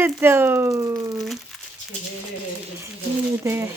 찌르도. 네.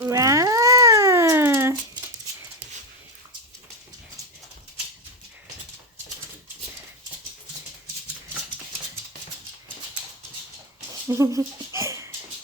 와.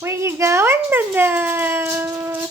Where you going, Dodo?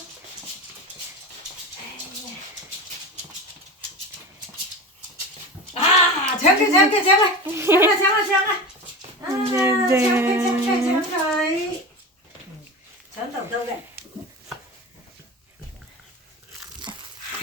아, 잠깐. 아, 잠깐. Chấn đầu tư đây.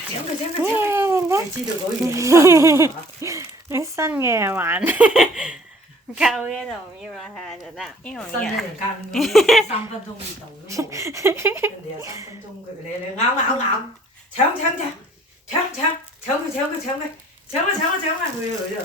잠깐. Cái chi được có gì? Xanh nghề bạn. Câu cái đồ như là được đó. 선생님 가는 거 3분 정도 있다 오는 거고. 근데 3분 정도 그래. 앙. 정.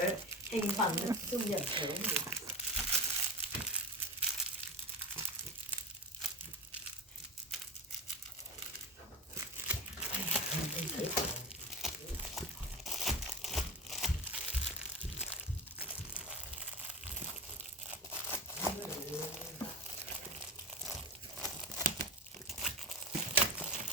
왜. hình phẳng chung nhận sớm.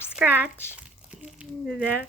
Scratch. That.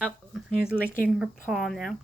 Oh, he's licking her paw now.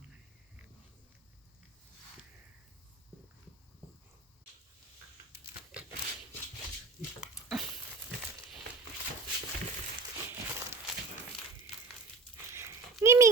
Gimme,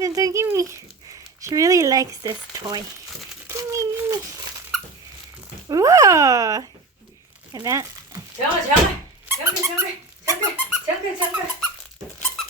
Dodo, gimme. She really likes this toy. Gimme. Whoa! Look at that. 잠깐.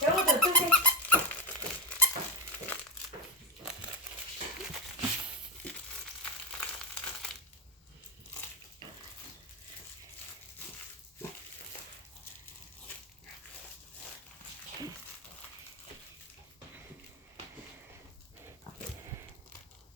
저거 더 뜨게.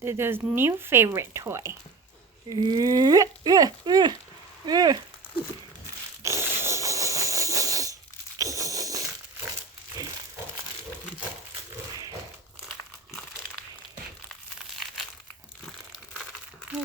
Dodo's new favorite toy. Here's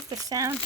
the sound.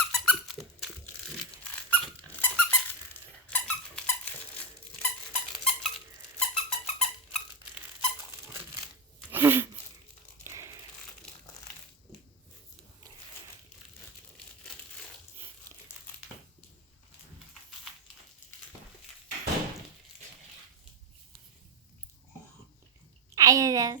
I don't know.